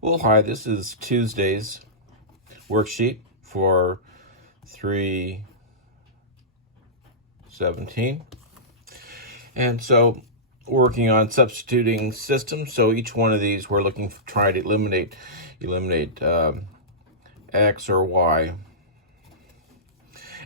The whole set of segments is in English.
Well, hi, this is Tuesday's worksheet for 317. And so working on substituting systems. So each one of these we're looking for trying to eliminate X or Y.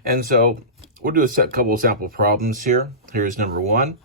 And so we'll do a couple of sample problems here. Here's number one.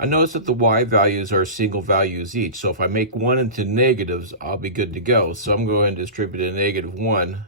I notice that the Y values are single values each. So if I make one into negatives, I'll be good to go. So I'm going to distribute a -1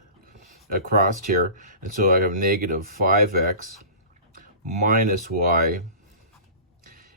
across here. And so I have negative 5x minus y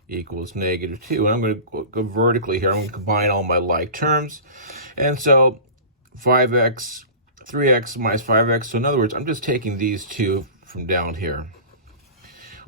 equals -2. And I'm going to go vertically here. I'm going to combine all my like terms. And so 5x, 3x minus 5x. So in other words, I'm just taking these two from down here.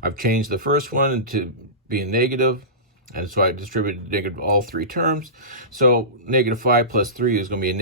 I've changed the first one into being negative, and so I distributed negative all three terms. So -5 plus 3 is going to be a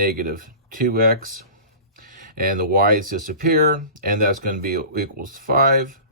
-2x, and the y's disappear, and that's going to be equals 5,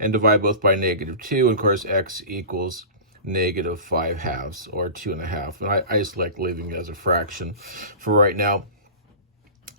and divide both by -2, and of course x equals -5/2, or 2.5. And I just like leaving it as a fraction for right now.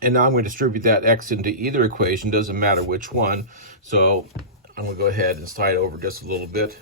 And now I'm going to distribute that x into either equation, doesn't matter which one. So I'm going to go ahead and slide over just a little bit.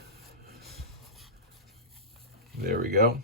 There we go.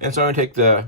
And so I'm going to take the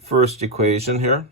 first equation here.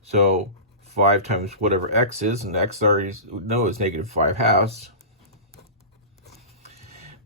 So 5 times whatever x is, and x I already know is -5/2,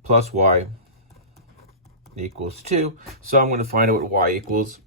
plus y equals 2. So I'm going to find out what y equals.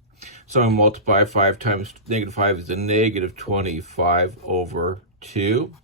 So I'm going to multiply 5 times -5 is a -25/2,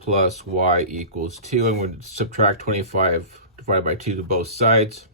plus y equals 2. I'm going to subtract 25 divided by 2 to both sides.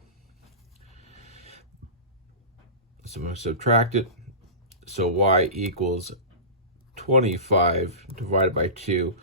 So I'm going to subtract it. So y equals 25 divided by 2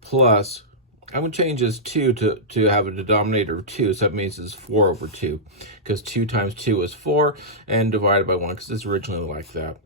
plus, I'm going to change this 2 to have a denominator of 2. So that means it's 4/2, because 2 times 2 is 4, and divided by 1, because it's originally like that.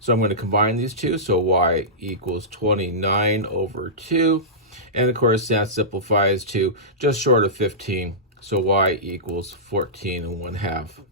So I'm going to combine these two. So y equals 29/2. And of course, that simplifies to just short of 15. So y equals 14.5.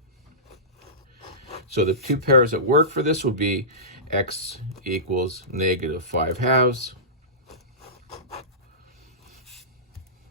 So the two pairs that work for this would be x equals -5/2,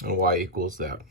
and y equals that.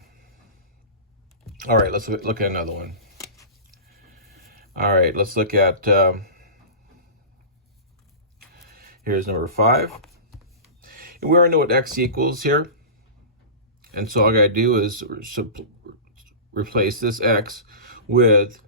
All right, let's look at another one. All right, let's look at, here's number 5. And we already know what x equals here. And so all I got to do is replace this x with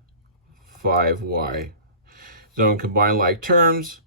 5y. So I'm going to combine like terms.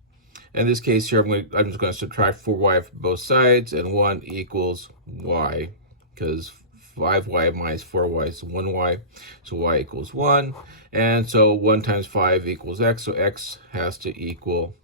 In this case here, I'm just going to subtract 4y from both sides, and 1 equals y, because 5y minus 4y is 1y, so y equals 1. And so 1 times 5 equals x, so x has to equal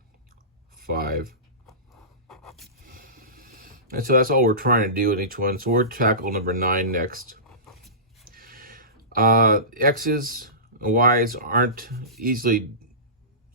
5. And so that's all we're trying to do in each one. So we'll tackle number 9 next. X's and y's aren't easily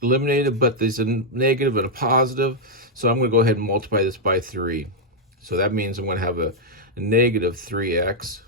eliminated, but there's a negative and a positive. So I'm going to go ahead and multiply this by 3. So that means I'm going to have a -3x.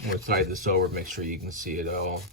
I'm going to slide this over, make sure you can see it all.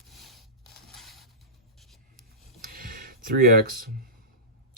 3x.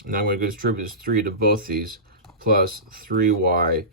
Now I'm going to distribute this 3 to both these, plus 3y,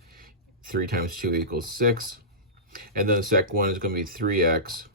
3 times 2 equals 6. And then the second one is going to be 3x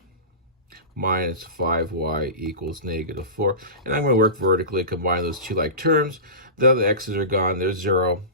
minus 5y equals -4. And I'm going to work vertically, combine those two like terms. The other x's are gone, there's 0.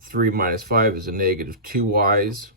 3 minus 5 is a -2y's,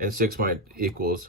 and 6 equals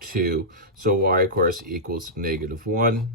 2. So y, of course, equals -1.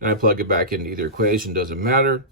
And I plug it back into either equation, doesn't matter.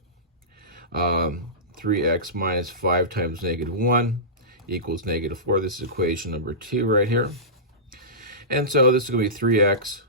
3x minus 5 times -1 equals -4. This is equation number 2 right here. And so this is going to be 3x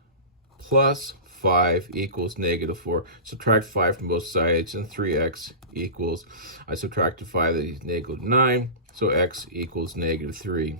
plus 5 equals -4. Subtract 5 from both sides, and 3x equals, I subtracted 5, that is -9. So x equals -3.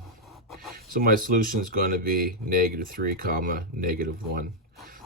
So my solution is going to be -3 comma -1.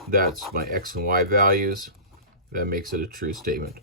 That's my x and y values. That makes it a true statement.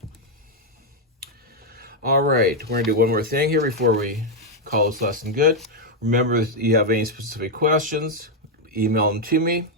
All right, we're going to do one more thing here before we call this lesson good. Remember, if you have any specific questions, email them to me.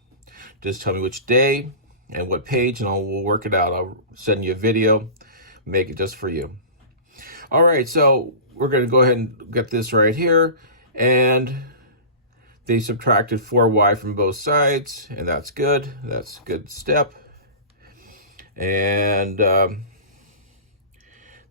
Just tell me which day and what page, and we'll work it out. I'll send you a video, make it just for you. All right, so we're going to go ahead and get this right here, and they subtracted 4y from both sides, and that's good. That's a good step. And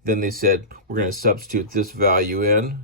then they said we're going to substitute this value in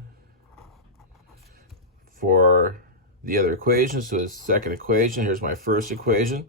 for the other equation. So the second equation, here's my first equation.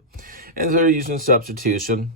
And they're using substitution.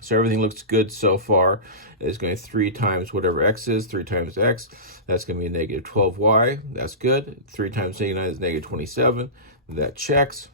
So everything looks good so far. It's going to 3 times whatever x is, 3 times x. That's going to be a negative 12y. That's good. 3 times negative 9 is negative 27. That checks.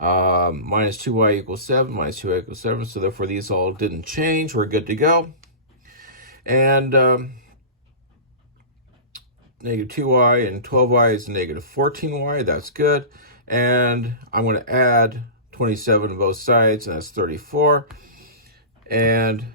Minus 2y equals 7. Minus 2y equals 7. So therefore these all didn't change. We're good to go. And negative 2y and 12y is negative 14y. That's good. And I'm going to add 27 on both sides, and that's 34. And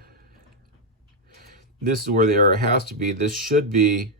this is where the error has to be. This should be,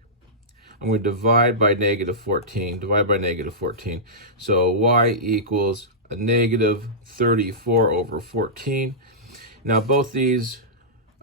I'm going to divide by negative 14. Divide by negative 14. So y equals a negative 34 over 14. Now both these,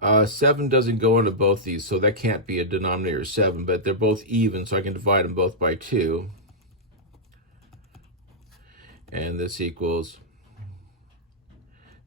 7 doesn't go into both these, so that can't be a denominator 7, but they're both even, so I can divide them both by 2. And this equals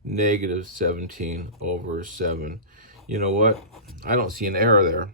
negative 17 over 7. You know what? I don't see an error there.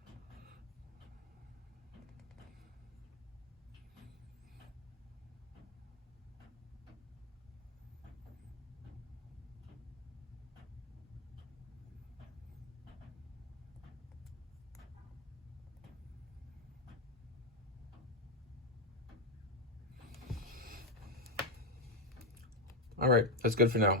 All right, that's good for now.